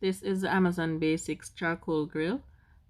This is the Amazon Basics charcoal grill.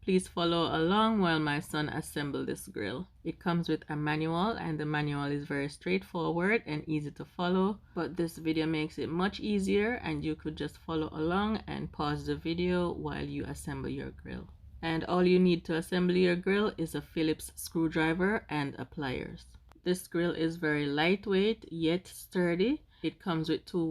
Please follow along while my son assembles this grill. It comes with a manual, and the manual is very straightforward and easy to follow, but this video makes it much easier, and you could just follow along and pause the video while you assemble your grill. And all you need to assemble your grill is a Phillips screwdriver and a pliers. This grill is very lightweight yet sturdy. It comes with 2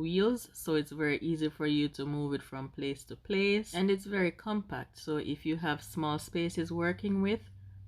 wheels, so it's very easy for you to move it from place to place, and it's very compact, so if you have small spaces working with,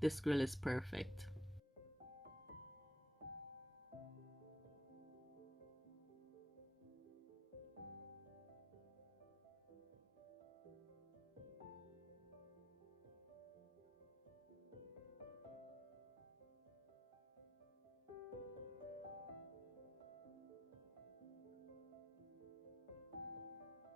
this grill is perfect.